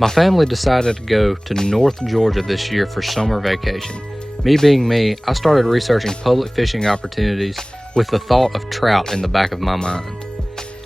My family decided to go to North Georgia this year for summer vacation. Me being me, I started researching public fishing opportunities with the thought of trout in the back of my mind.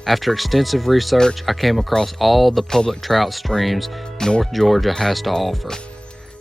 After extensive research, I came across all the public trout streams North Georgia has to offer.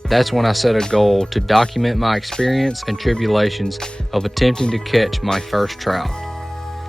That's when I set a goal to document my experience and tribulations of attempting to catch my first trout.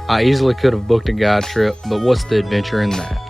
I easily could have booked a guide trip, but what's the adventure in that?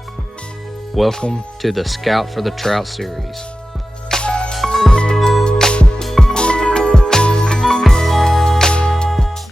Welcome to the Scout for the Trout series.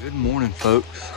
Good morning, folks.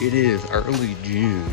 It is early June,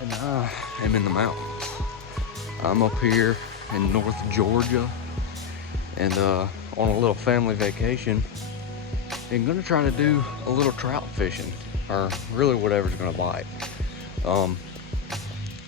and I am in the mountains. I'm up here in North Georgia, and on a little family vacation, and gonna try to do a little trout fishing, or really whatever's gonna bite.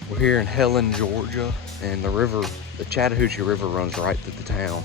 We're here in Helen, Georgia, and the Chattahoochee River runs right through the town.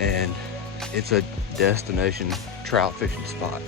And it's a destination trout fishing spot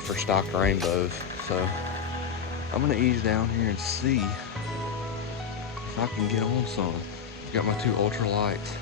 for stocked rainbows. So I'm gonna ease down here and see if I can get on some. Got my two ultralights.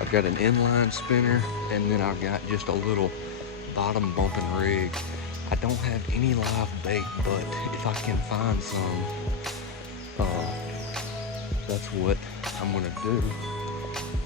I've got an inline spinner, and then I've got just a little bottom bumping rig. I don't have any live bait, but if I can find some, that's what I'm gonna do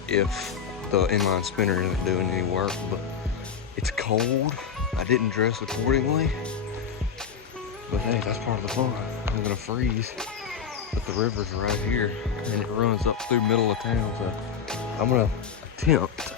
if the inline spinner isn't doing any work. But it's cold. I didn't dress accordingly, but hey, that's part of the fun. I'm gonna freeze, but the river's right here and it runs up through middle of town, so I'm gonna attempt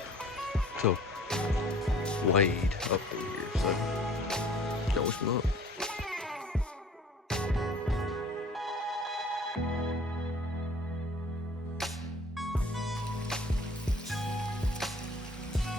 to wade up through here. So wish me luck.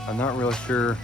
I'm not really sure.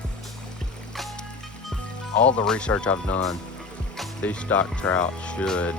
All the research I've done, these stock trout should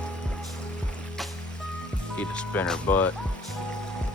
eat a spinner, but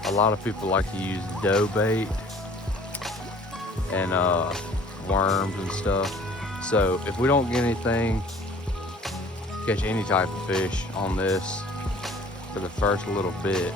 a lot of people like to use dough bait and worms and stuff. So if we don't get anything, catch any type of fish on this for the first little bit,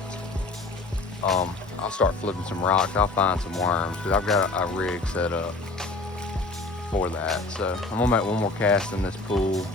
I'll start flipping some rocks. I'll find some worms because I've got a rig set up for that. So I'm gonna make one more cast in this pool,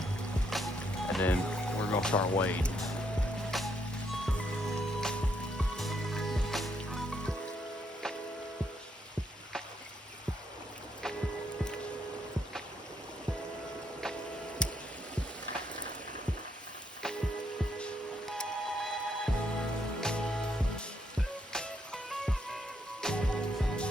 and then we're gonna start wading.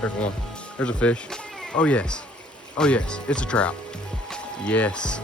There's one. There's a fish. Oh yes. Oh yes. It's a trout. Yes.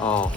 Oh,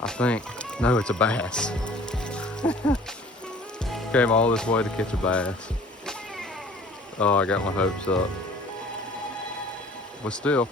I think. No, it's a bass. Came all this way to catch a bass. Oh, I got my hopes up. But still,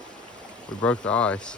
we broke the ice.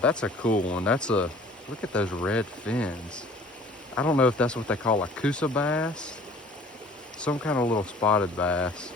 That's a cool one. Look at those red fins. I don't know if that's what they call a Coosa bass. Some kind of little spotted bass,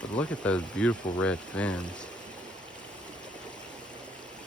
but look at those beautiful red fins.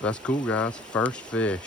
That's cool, guys. First fish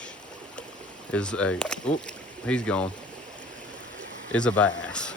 is he's gone, is a bass,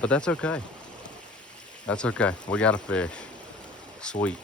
but that's okay. That's okay. We got a fish. Sweet.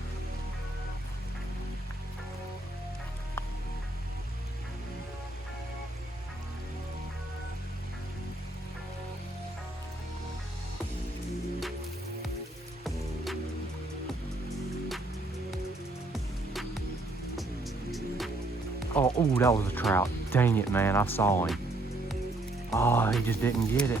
Oh, ooh, that was a trout. Dang it, man, I saw him. Oh, he just didn't get it.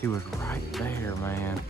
He was right there, man.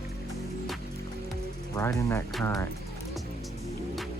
Right in that current.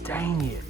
Dang it.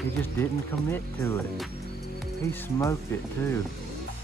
He just didn't commit to it. He smoked it too.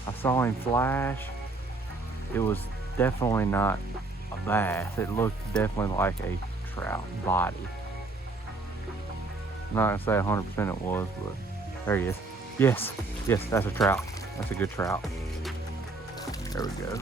I saw him flash. It was definitely not a bass. It looked definitely like a trout body. I'm not gonna say 100% it was, but there he is. Yes, yes, that's a trout. That's a good trout. There we go.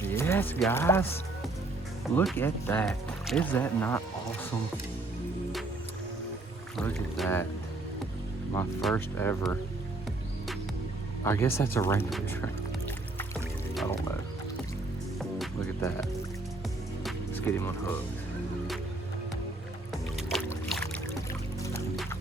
Yes, guys. Look at that. Is that not awesome? Look at that. My first ever. I guess that's a rainbow trout. I don't know. Look at that. Let's get him unhooked.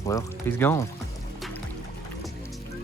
Well, he's gone.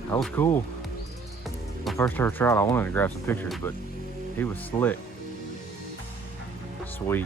That was cool. My first ever trout. I wanted to grab some pictures, but he was slick. Sweet.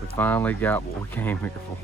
We finally got what we came here for.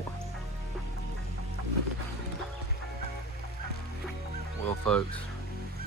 Well, folks,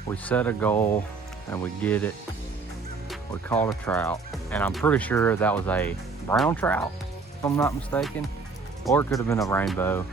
we set a goal and we get it. We caught a trout, and I'm pretty sure that was a brown trout, if I'm not mistaken, or it could have been a rainbow.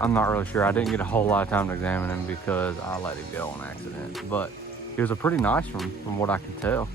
I'm not really sure. I didn't get a whole lot of time to examine him because I let him go on accident, but he was a pretty nice one from what I can tell.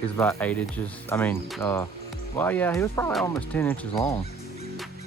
He's about 8 inches. I mean, well, yeah, he was probably almost 10 inches long,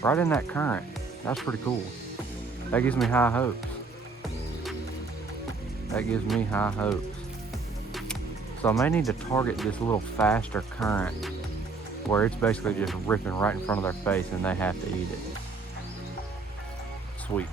right in that current. That's pretty cool. That gives me high hopes. That gives me high hopes. So I may need to target this little faster current where it's basically just ripping right in front of their face and they have to eat it. Sweet.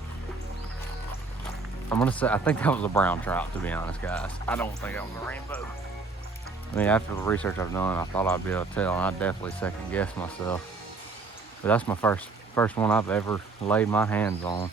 I'm gonna say, I think that was a brown trout, to be honest, guys. I don't think that was a rainbow. I mean, after the research I've done, I thought I'd be able to tell, and I definitely second guessed myself. But that's my first one I've ever laid my hands on.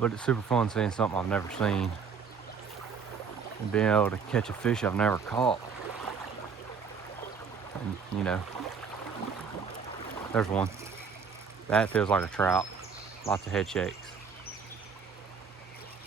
But it's super fun seeing something I've never seen and being able to catch a fish I've never caught. And you know, there's one. That feels like a trout. Lots of head shakes.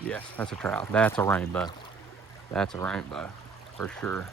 Yes, that's a trout. That's a rainbow. That's a rainbow for sure.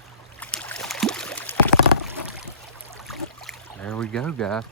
There we go, guys.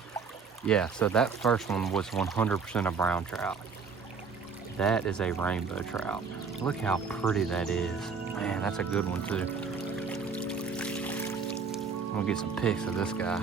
Yeah, so that first one was 100% a brown trout. That is a rainbow trout. Look how pretty that is. Man, that's a good one too. I'm gonna get some pics of this guy.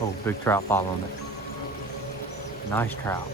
Oh, big trout following it. Nice trout.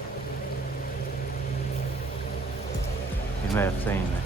You may have seen it.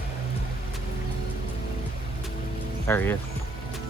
There he is.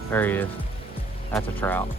There he is. That's a trout.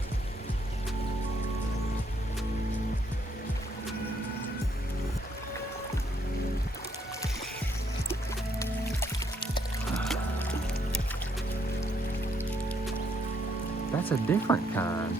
That's a different kind.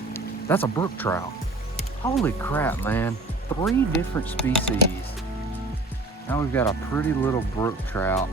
That's a brook trout. Holy crap, man. 3 different species. Now we've got a pretty little brook trout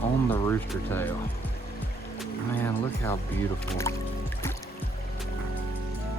on the rooster tail. Man, look how beautiful.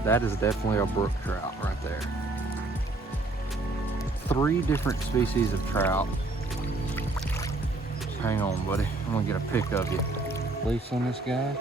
That is definitely a brook trout right there. 3 different species of trout. Just hang on, buddy. I'm gonna get a pic of you. Leash on this guy.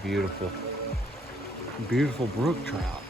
Beautiful. Beautiful brook trout.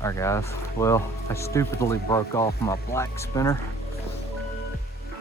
All right, guys. Well, I stupidly broke off my black spinner.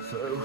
So,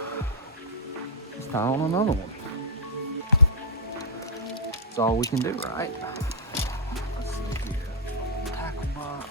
let's tie on another one. That's all we can do, right? Let's see here. Tackle box.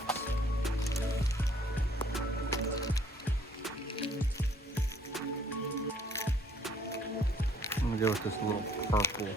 I'm gonna go with this little purple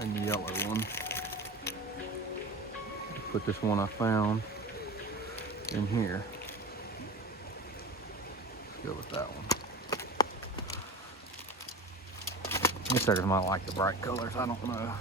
and yellow one. Put this one I found in here. Let's go with that one. These suckers might like the bright colors, I don't know.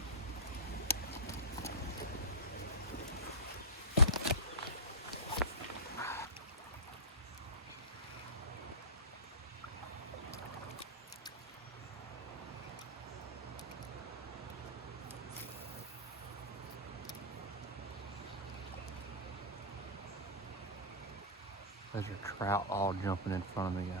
There's your trout all jumping in front of me, guys.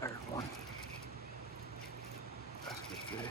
There's one. That's a good fish.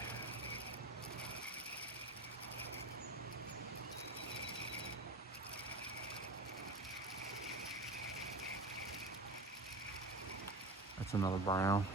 That's another brown.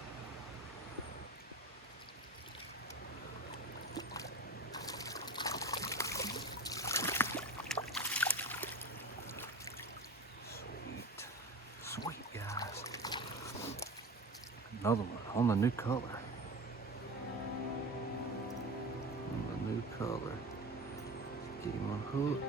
Sweet, guys. Another one on the new color. On the new color. Get him hooked.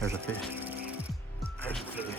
There's a fish. There's a fish.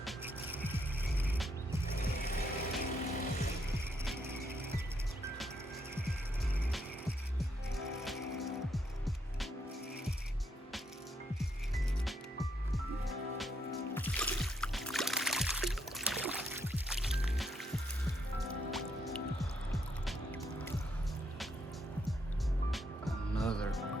Another one.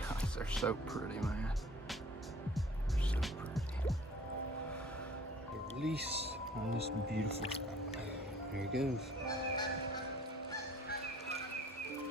Gosh, they're so pretty, man. They're so pretty. Release on this beautiful trout. There he goes.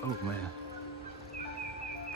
Oh man.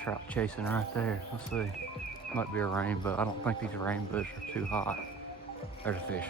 Trout chasing right there. Let's see. Might be a rainbow. I don't think these rainbows are too hot. There's a fish.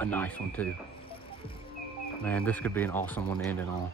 A nice one too. Man, this could be an awesome one to end it on.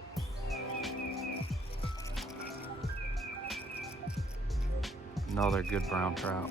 Another good brown trout.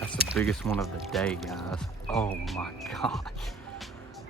That's the biggest one of the day, guys. Oh my gosh.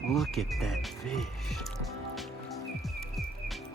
Look at that fish.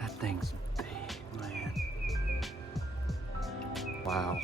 That thing's big, man. Wow.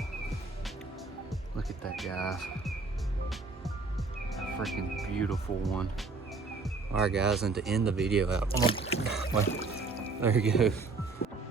Look at that, guys. A freaking beautiful one. All right, guys, and to end the video out. Wait, there you go.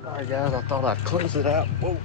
All right, guys, I thought I'd close it out. Whoa.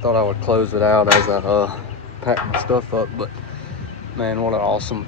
Thought I would close it out as I pack my stuff up, but man, what an awesome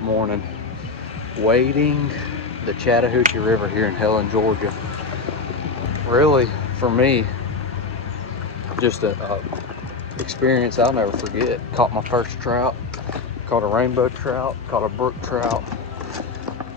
morning. Wading the Chattahoochee River here in Helen, Georgia. Really, for me, just an experience I'll never forget. Caught my first trout, caught a rainbow trout, caught a brook trout,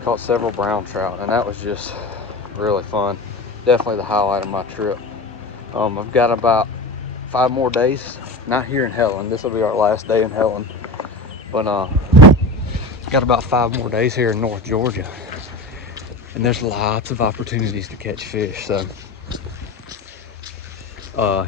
caught several brown trout, and that was just really fun. Definitely the highlight of my trip. I've got about 5 more days, not here in Helen. This will be our last day in Helen, but got about 5 more days here in North Georgia, and there's lots of opportunities to catch fish. So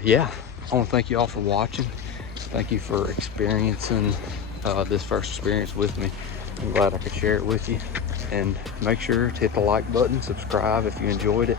yeah, I want to thank you all for watching. Thank you for experiencing this first experience with me. I'm glad I could share it with you, and make sure to hit the like button, subscribe if you enjoyed it.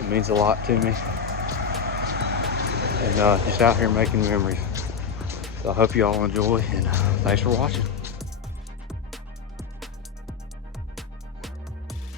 It means a lot to me, and just out here making memories. So I hope you all enjoy, and thanks for watching.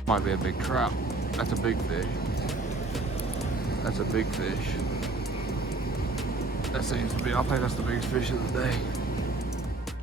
Might be a big trout. That's a big fish. That's a big fish. That seems to be, I think that's the biggest fish of the day.